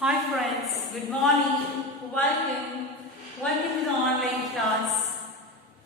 Hi friends, good morning. Welcome. Welcome to the online class.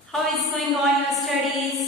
How is going on your studies?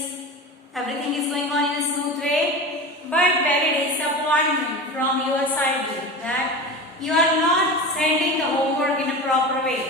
Everything is going on in a smooth way? But very disappointment from your side that you are not sending the homework in a proper way.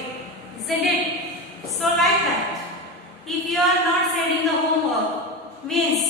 Isn't it? So like that. If you are not sending the homework, means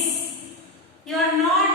you are not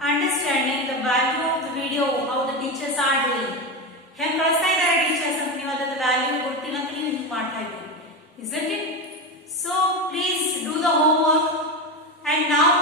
understanding the value of the video, how the teachers are doing. ಹೆಂಗೆ ಕಳಿಸ್ತಾ ಇದ್ದಾರೆ teachers ಅಂತ ನೀವು ಅದರ value ಗೊತ್ತಿಲ್ಲ ಅಂತ ನೀವು ಹಿಂಗೆ ಮಾಡ್ತಾ ಇದ್ದೀರಿ. Isn't it? So please do the homework. And now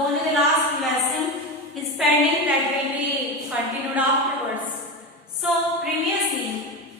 only the last lesson is pending that will be continued afterwards. So previously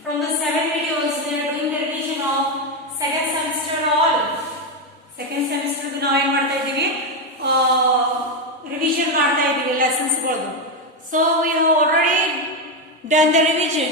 from the 7 videos we are doing the revision of second semester all. Second semester ನಾವು ಏನು ಮಾಡ್ತಾ ಇದ್ದೀವಿ revision ಮಾಡ್ತಾ ಇದ್ದೀವಿ lessons ಗಳು. So we have already done the revision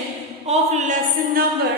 of lesson number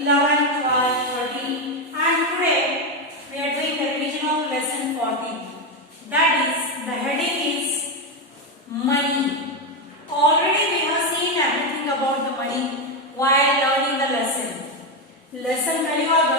11, 12, 13 and today we are doing the revision of lesson 14. That is, the heading is money. Already we have seen everything about the money while learning the lesson. Lesson ಕಲಿಯುವಾಗ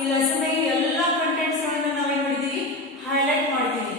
ಈ lesson ನಲ್ಲಿ ಎಲ್ಲ contents ಗಳನ್ನು ನಾವು ಏನು ಮಾಡಿದೀವಿ highlight ಮಾಡಿದೀವಿ.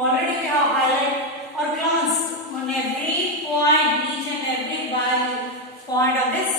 Already we have highlight or glanced on every point, each and every value point of this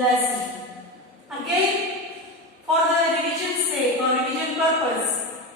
lesson. Again, for the revision sake or revision purpose,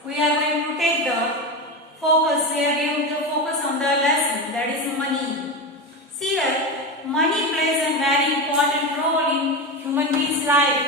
we are going to take the focus. We are giving the focus on the lesson, that is money. See here, money plays a very important role in human beings' life.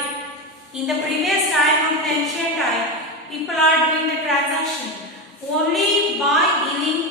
In the previous time, in the ancient time, people are doing the transaction only by giving,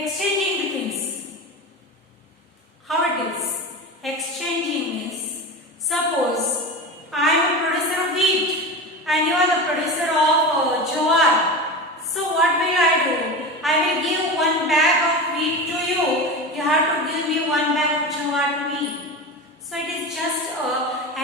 exchanging the things. How it is? Exchanging is, suppose I am a producer of wheat and you are the producer of jowar. So what will I do? I will give one bag of wheat to you. You have to give me one bag of jowar to me. So it is just a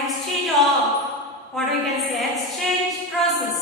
exchange of, what we can say, exchange process.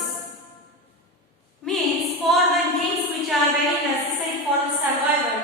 Means for the things which are very necessary for the survival,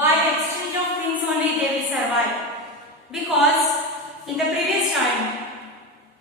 by exchange of things only they will survive. Because in the previous time,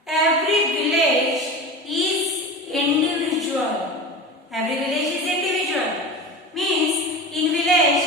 every village is individual. Every village is individual. Means in village,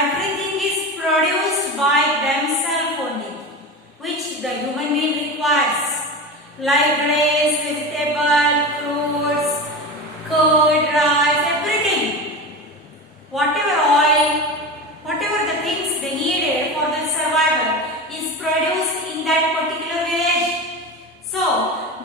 everything is produced by themselves only, which the human being requires. Like grains, vegetable, fruits, curd, rice, everything. Whatever oil, whatever the things they needed for their survival is produced in that particular village. So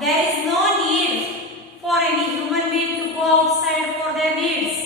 there is no need for any human being to go outside for their needs.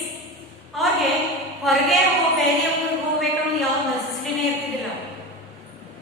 Okay, ಹೊರಗೆ ಬೇರೆ ಊರಿಗೆ ಹೋಗ್ಬೇಕಂದ್ರೆ ಯಾವ ನೆಸೆಸಿಟಿನೇ ಇರ್ತಿದ್ದಿಲ್ಲ.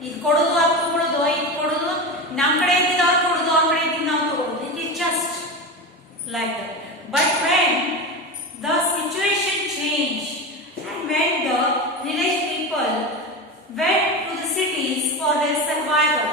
ಇದು ಕೊಡೋದು ಅದು ತಗೊಳ್ಳೋದು ಇದು ಕೊಡೋದು ನಮ್ಮ ಕಡೆ ಇದ್ದಿದ್ದು ಅವ್ರು ಕೊಡೋದು ಅವ್ರ ಕಡೆ ಇದ್ದಿದ್ದು ನಾವು ತಗೊಳ್ಳೋದು. It is just like that. But when the situation changed and when the village people went to the cities for their survival,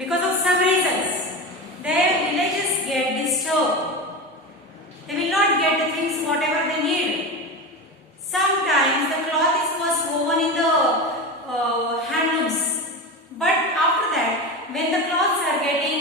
because of some reasons, their villages get disturbed. They will not get the things whatever they need. Sometimes the cloth is first woven in the handlooms, but after that, when the cloths are getting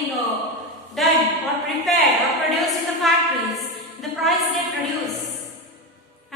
done or prepared or produced in the factories, the price get reduced.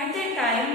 At that time,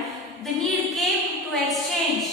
the need came to exchange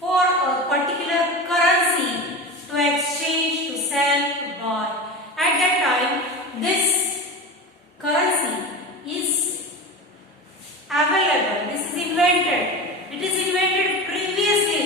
for a particular currency to exchange, to sell, to buy. At that time, this currency is available. This is invented. It is invented previously.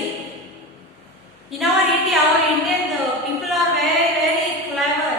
In our India, our Indian people are very, very clever.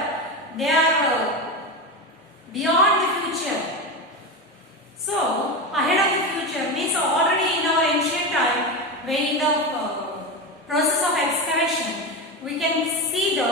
They are beyond the future. So, ahead of the future means already in our ancient time, when in the process of excavation, we can see the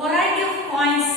variety of coins.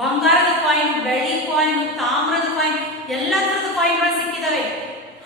ಬಂಗಾರದ coin, ಬೆಳ್ಳಿ coin, ತಾಮ್ರದ coin, ಎಲ್ಲ ತರದ ಕಾಯಿನ್ಗಳು ಸಿಕ್ಕಿದಾವೆ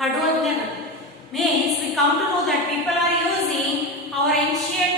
ಹಡುವದ್ನಾಗ. Means we come to know that people are using, our ancient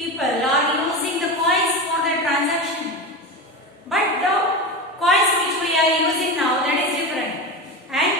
people are using the coins for their transaction. But the coins which we are using now, that is different. And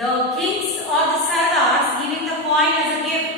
the kings or the sardars giving the coin as a gift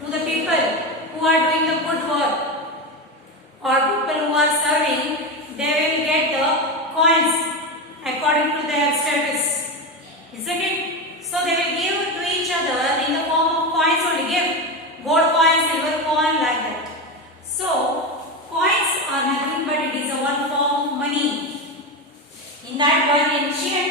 to the people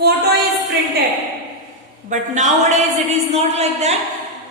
photo is printed. But nowadays it is not like that.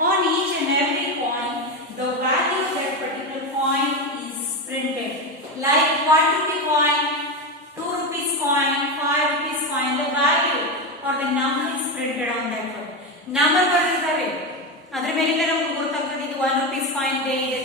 On each and every coin, the value of that particular coin is printed. Like 1 rupee coin, 2 rupees coin, 5 rupees coin, the value or the number is printed on that one. Number ಬರೆದಿದ್ದಾರೆ. ಅದರ ಮೇಲೆ ನಮಗೆ ಗೊತ್ತಾಗ್ತದೆ ಇದು 1 rupees coin ಇದೆ,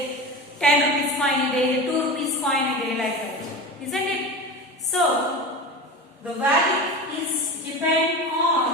10 rupees coin ಇದೆ, 2 rupees coin ಇದೆ, like that. Isn't it? So, the value is depend on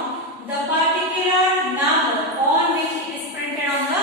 the particular number on which it is printed on the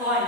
coin.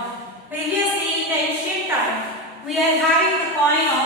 Previously, in the ancient time, we are having the coin of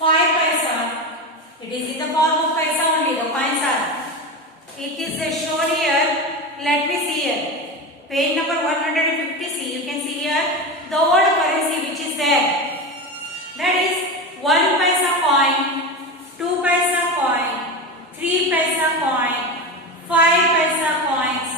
5 paisa. It is in the form of paisa only, the coins are. It is shown here. Let me see here. Page number 150. See, you can see here the old currency which is there. That is 1 paisa coin, 2 paisa coin, 3 paisa coin, 5 paisa coins,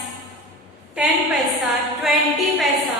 10 paisa, 20 paisa,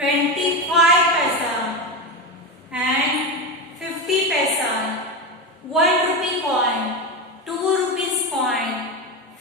25 paisa, and 50 paisa, 1 rupee coin, 2 rupees coin,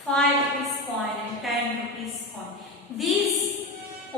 5 rupees coin, and 10 rupees coin. These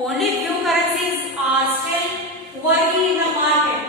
only few currencies are still working in the market.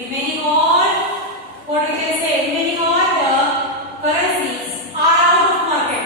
Remaining all, what we can say, remaining all the currencies are out of market.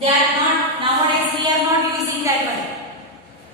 They are not, nowadays we are not using that one.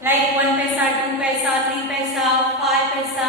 Like 1 paisa, 2 paisa, 3 paisa, 5 paisa,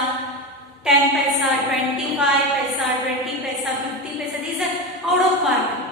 10 paisa, 25 paisa, 20 paisa, 50 paisa. These are out of market.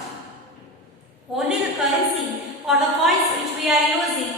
Only the currency or the coins which we are using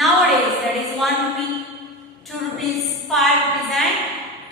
nowadays, that is 1 rupee, 2 rupees, 5 rupees and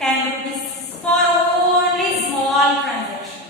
10 rupees for only small transaction.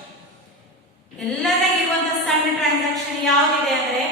ಎಲ್ಲರಿಗಿರುವಂತ ಸಣ್ಣ transaction ಯಾವುದಿದೆ ಅಂದ್ರೆ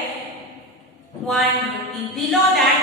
1 rupee. Below that,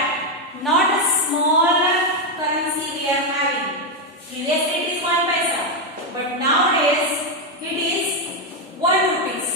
not a smaller currency we are having. Previously it is 1 paisa, but nowadays it is 1 rupees.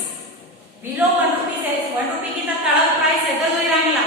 Below 1 rupee is 1 rupee ಗಿಂತ ತಳಗ price ಎದಲ್ಲೂ ಇರಂಗಿಲ್ಲ.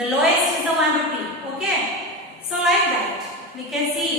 The lowest is the 1 rupee. Okay? So like that, we can see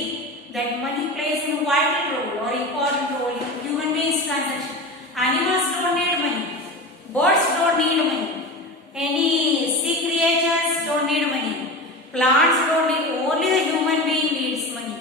that money plays a vital role or important role in human beings' transaction. Animals don't need money. Birds don't need money. Any sea creatures don't need money. Plants don't need. Only the human being needs money.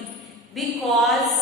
Because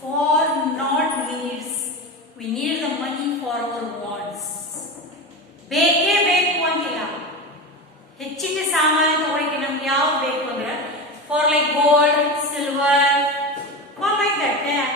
for not needs, we need the money for our wants. ಬೇಕೇ ಬೇಕು ಅಂತಿಲ್ಲ. ಹೆಚ್ಚಿಗೆ ಸಾಮಾನು ತಗೊಳ್ಳಿಕ್ಕೆ ನಮ್ಗೆ ಯಾವ್ದು ಬೇಕು ಅಂದ್ರೆ for like gold, silver, or like that. Yeah.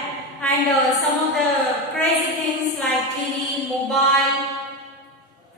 And some of the crazy things like TV, mobile,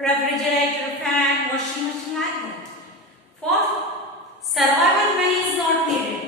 refrigerator, fan, washing machine, like that. For survival, money is not needed.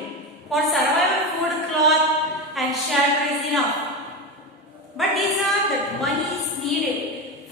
For survival, food, cloth, and shelter is enough. But these are the money is needed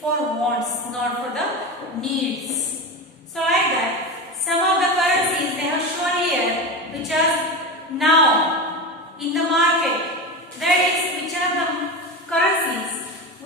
for wants, not for the needs. So like that, some of the currencies they have shown here, which are now in the market. That is, which are the currencies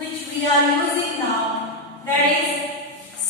which we are using now. That is,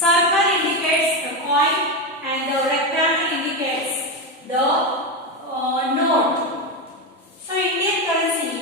circle indicates the coin and the rectangle indicates the note. So Indian currency,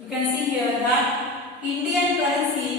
you can see here that Indian currency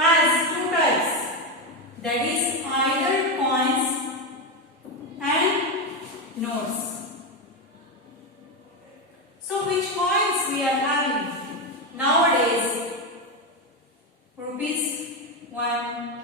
has 2 types. That is either coins and notes. So which coins we are having nowadays? Rupees 1,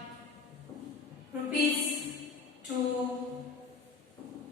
rupees 2,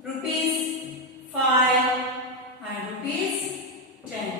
rupees 5 and rupees 10.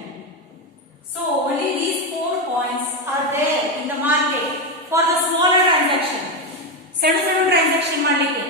So only these 4 coins are there in the market for the smaller transaction. ಸಣ್ಣ transaction ಮಾಡಲಿಕ್ಕೆ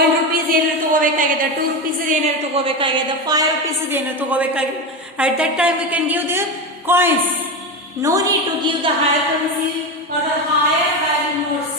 1 rupees ಏನಾದ್ರು ತಗೋಬೇಕಾಗಿದೆ, 2 rupees ಏನಾದ್ರು ತಗೋಬೇಕಾಗಿದೆ, 5 rupees ಏನಾದ್ರು ತಗೋಬೇಕಾಗಿದೆ. At that time we can give the coins. No need to give the higher currency or the higher value notes.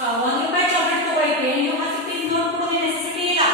1 rupee chocolate ತಗೊಳ್ಳಿಕ್ಕೆ ನೀವು 10 rupees note ಕೊಡೋದು necessity ಇಲ್ಲ.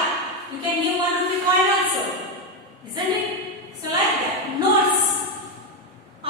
You can give 1 rupee coin also. Isn't it? So like that, notes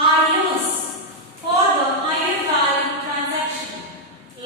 are used for the higher value transaction.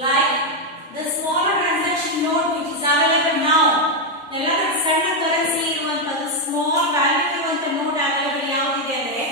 Like the smaller transaction note which is available now. ಎಲ್ಲ ಸಣ್ಣ currency ಇರುವಂತದ್ದು small value ಇರುವಂತ note available ಯಾವುದಿದೆ ಅಂದ್ರೆ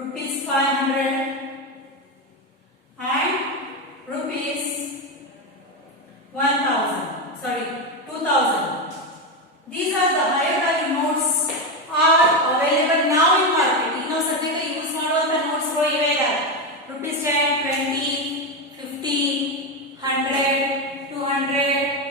rupees 500 and rupees 1000. Sorry, 2000. These are the higher value notes are available now in market. ಈಗ ನಾವು ಸದ್ಯಕ್ಕೆ use ಮಾಡುವಂತ ನೋಟ್ಸ್ ಗಳು ಇವೆ ಇದಾವೆ. rupees 10, 20, 50, 100, 200,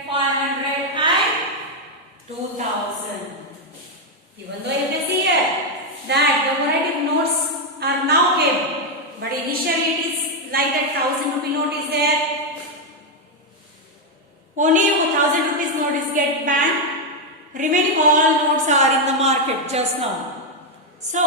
500 and 2000. Even though you can see here that the variety of notes are now came, but initially it is like that 1000 rupee note is there. Only 1000 rupees note is get banned. Remaining all notes are in the market just now. So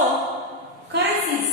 currencies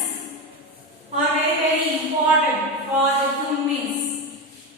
are very important for the human beings.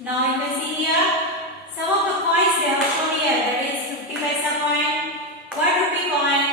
Now you can see here some of the coins they have shown here. That is 50 paisa coin, 1 rupee coin,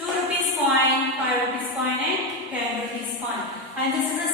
2 rupees coin, 5 rupees coin and 10 rupees coin. And this is a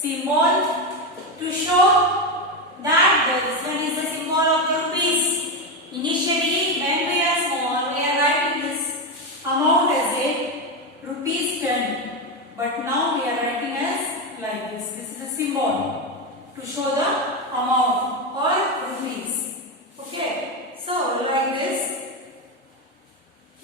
symbol to show that this one is the symbol of the rupees. Initially when we are small we are writing this amount as a rupees 10, but now we are writing as like this. This is a symbol to show the amount or rupees. Okay, so like this.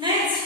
Next,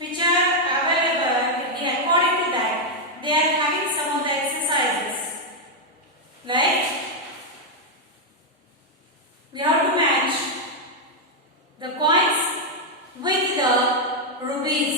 which are available according to that, they are having some of the exercises. Like we have to match the coins with the rupees.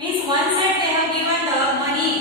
Means one side they have given the money,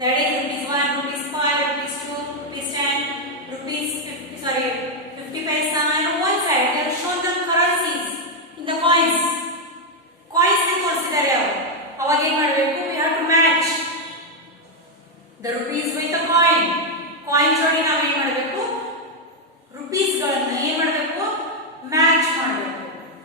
that is rupees 1, rupees 5, rupees 2, rupees 10, rupees 50 paisa, and on one side they have shown the currencies in the coins. Coins they consider aವಾಗ ಏನು ಮಾಡಬೇಕು, we have to match the rupees with the coin. Coin ಜೋಡಿ ನಾವು ಏನು ಮಾಡಬೇಕು, rupees ಗಳನ್ನು ಏನು ಮಾಡಬೇಕು, match ಮಾಡಬೇಕು.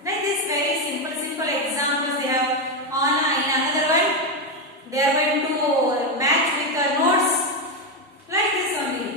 Like this very simple examples they have on in another one. They are going to match with the notes like this only.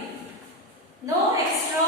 No extra.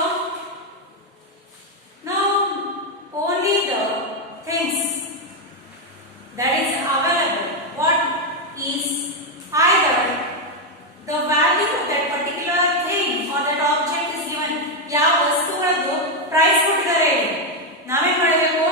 Now only the things that is available. What is either the value of that particular thing or that object is given. ಯಾವ ವಸ್ತುಗಳದ್ದು price ಕೊಟ್ಟಿದ್ದಾರೆ. ನಾವೇನ್ ಮಾಡಬೇಕು,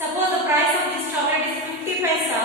suppose the price of this chocolate is 50 paisa,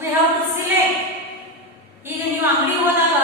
we have to select. ಈಗ ನೀವು ಅಂಗಡಿಗೆ ಹೋದಾಗ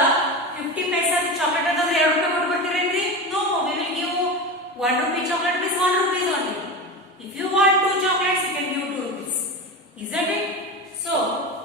50 paisa chocolate ಅಂತಂದ್ರೆ 2 ರೂಪಾಯಿ ಕೊಟ್ಟು ಬರ್ತೀರೇನ್ರಿ? No, we will give 1 rupee chocolate is 1 rupees only. If you want 2 chocolates, you can give 2 rupees. Isn't it? So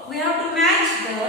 we have to match the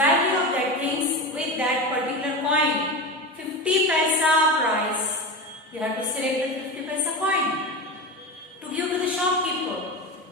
value of that things with that particular coin. 50 paisa price, you have to select the 50 paisa coin to give to the shopkeeper.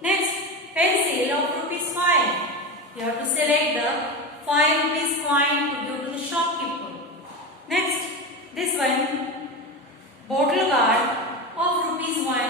Next, pencil of rupees 5, you have to select the 5 rupees coin to give to the shopkeeper. Next, this one, bottle guard of rupees 1,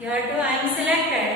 you have to, I am selected.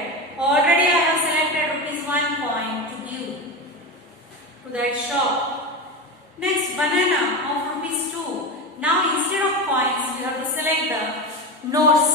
Already I have selected rupees 1 coin to give to that shop. Next, banana of rupees 2. Now instead of coins, you have to select the notes.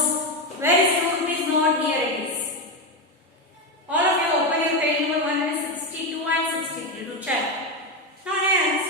Where is 2 rupees note? Here it is. All of you open your page number 162 and 63 to check. Now next,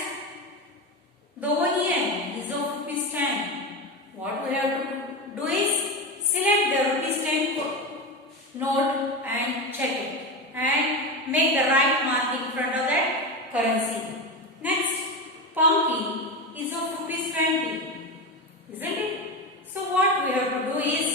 the OEM is of rupees 10. What we have to do is select the rupees 10 note and check it and make the right mark in front of that currency. Next, pumpkin is of rupees 20, isn't it? So what we have to do is,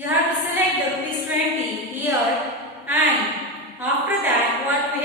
you have to select the rupees 20 here, and after that what we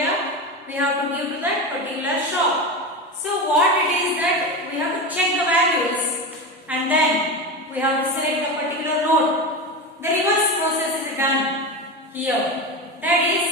have to give to that particular shop. So what it is that we have to check the values and then we have to select the particular note. The reverse process is done here. That is,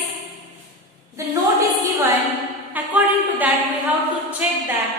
the note is given. According to that, we have to check that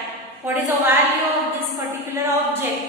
what is the value of this particular object.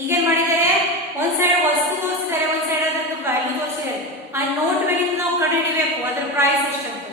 ಈಗ ಏನು ಮಾಡಿದ್ದಾರೆ, ಒಂದು side ವಸ್ತು ತೋರಿಸಿದ್ದಾರೆ, ಒಂದು side ಅದರ value ತೋರಿಸಿದ್ದಾರೆ. ಆ ನೋಟ್ ವೇಳೆಯಿಂದ ನಾವು ಕಂಡುಹಿಡಿಯಬೇಕು ಅದರ ಪ್ರೈಸ್ ಎಷ್ಟಂತ.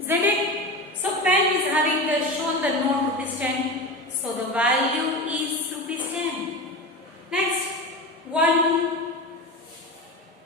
Isn't it? So pen is having shown the note rupees 10. So the value is rupees 10. Next, one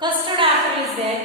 custard apple is there.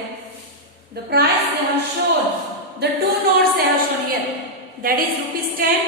The price they have shown the two notes they have shown here, that is rupees 10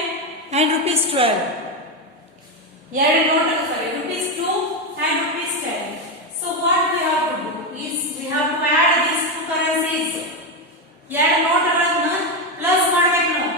and rupees 12. ಎರಡು note sorry, rupees 2 and rupees 10. So what we have to do is we have to add these two currencies. ಎರಡು ನೋಟ್ಗಳನ್ನು plus ಮಾಡಬೇಕು ನಾವು.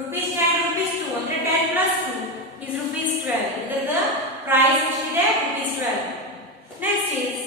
rupees 10 rupees 2 ಅಂದ್ರೆ 10 plus 2 is rupees 12. ಇದರ price ಎಷ್ಟಿದೆ? rupees 12. Next is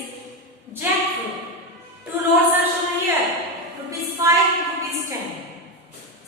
jackfruit. Two notes are shown here, rupees 5 rupees 10.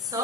So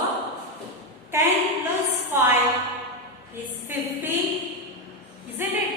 10 plus 5 is 15, isn't it?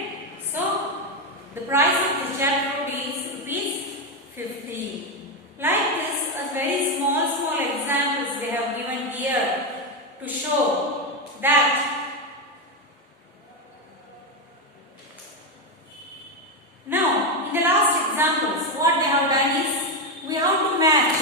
So the price of this jackfruit is rupees 50. Like this, a very small examples they have given here to show that now in the last examples what they have done is we have to match.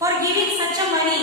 For giving such a money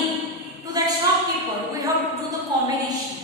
to the shopkeeper, we have to do the combination.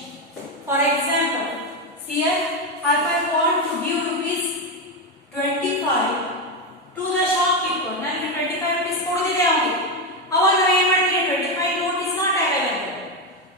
For example, here if I want to give rupees 25 to the shopkeeper, ನಾನು 25 rupees ಕೊಡ್ತಿದ್ದೆ ಅವನಿಗೆ. ಅವಾಗ ನಾವು ಏನು ಮಾಡ್ತೀವಿ? 25 note is not available.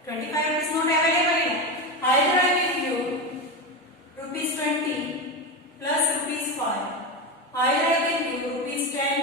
25 rupees not available ಇಲ್ಲ. Either I give you rupees 20 plus rupees 5. Either I give you rupees 10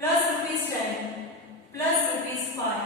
plus rupees 10 plus rupees 5.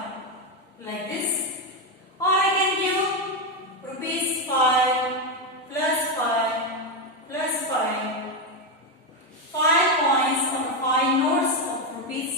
Like this. Or I can give rupees 5 plus 5 plus 5. 5 coins or 5 notes of rupees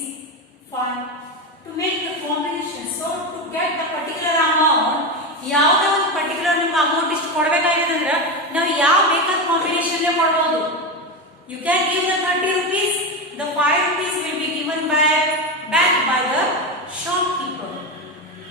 5 to make the combination. So to get the particular amount, ಯಾವುದೇ ಒಂದು particular ನಿಮ್ಮ amount ಇಷ್ಟು ಕೊಡಬೇಕಾಗಿದೆ ಅಂದ್ರೆ ನಾವು ಯಾವ ಬೇಕಾದ combination ಕೊಡಬಹುದು. You can give the 30 rupees, the 5 rupees will be given back by the shopkeeper.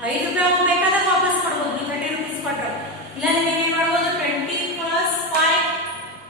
5 ರೂಪಾಯಿ ಬೇಕಾದಾಗ ವಾಪಸ್ ಕೊಡಬಹುದು. ನೀವು 30 rupees ಕೊಟ್ಟರೆ ಇಲ್ಲ ನೀವು ಏನು ಮಾಡಬಹುದು? 20 plus 5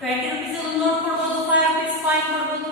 20 rupees ಒಂದು ನೋಟ್ ಕೊಡಬಹುದು, 5 rupees 5 ಕೊಡಬಹುದು.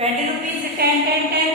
20 rupees 10 10 10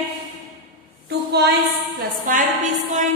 2 coins plus 5 rupees coin.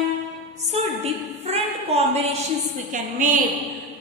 So different combinations we can make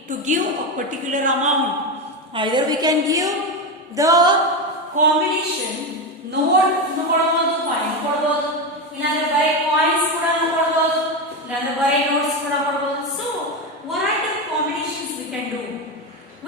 to give a particular amount. Either we can give the combination note ಕೊಡಬಹುದು, coin ಕೊಡಬಹುದು, ಇಲ್ಲಾಂದ್ರೆ ಬರೀ coins ಕೂಡ ಕೊಡಬಹುದು, ಇಲ್ಲಾಂದ್ರೆ ಬರೀ notes ಕೂಡ ಕೊಡಬಹುದು. So variety of combinations we can do.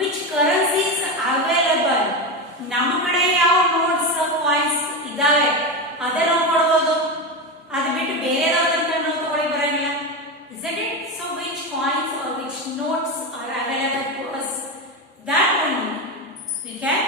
Which currencies available? ನಮ್ಮ ಕಡೆ ಯಾವ notes coins ಇದಾವೆ ಅದೇ ನಾವು ಕೊಡಬಹುದು. ಅದು ಬಿಟ್ಟು ಬೇರೆದಾದಂತ ನಾವು ತಗೊಳ್ಳಿ ಬರಂಗಿಲ್ಲ. Isn't it? So which coins or which notes are available to us, that one we can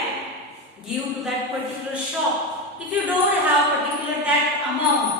give to that particular shop. If you don't have particular that amount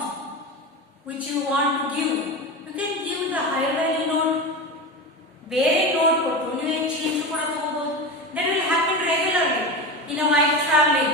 which you want to give, you can give the higher value note. ಬೇರೆ note ಕೊಟ್ಟು ನೀವು exchange ಕೂಡ ತಗೋಬಹುದು. That will happen regularly in a while traveling.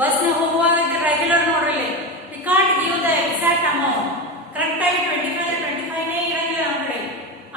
Bus ನ ಹೋಗುವಾಗ regular ನೋಡ್ರಲ್ಲಿ we can't give the exact amount. Correct ಆಗಿ 25 ನೇ ಇರಂಗಿಲ್ಲ ನಮ್ಮ ಕಡೆ.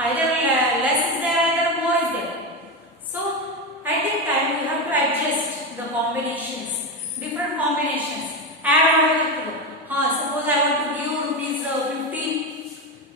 Either less is there, either more is there. So at that time we have to adjust the combinations, different combinations. Add ಮಾಡಬೇಕು. Suppose I want to give rupees 50,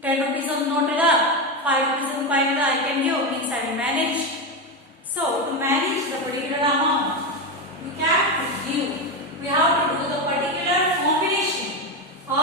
10 rupees of note ila, 5 rupees of coin ila, I can give, means I will manage. So to manage the particular amount, we have to give. We have to do the particular combination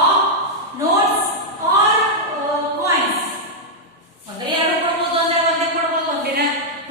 of notes or coins. ಒಂದೇ ಎರಡು ಕೊಡಬಹುದು, ಅಂದ್ರೆ ಒಂದೇ ಕೊಡಬಹುದು, ಒಂದಿನ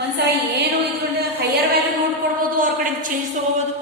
ಒಂದ್ಸರಿ ಏನು ಇದು ಹೈಯರ್ ವ್ಯಾಲ್ಯೂ ನೋಟ್ ಕೊಡಬಹುದು, ಅವ್ರ ಕಡೆ ಚೇಂಜ್ ತಗೋಬಹುದು.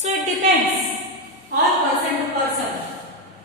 So it depends on person to person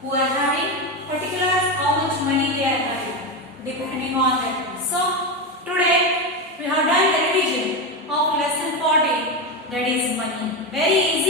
who are having particular how much money they are having, depending on that. So today we have done the revision of lesson 40, that is money. Very easy.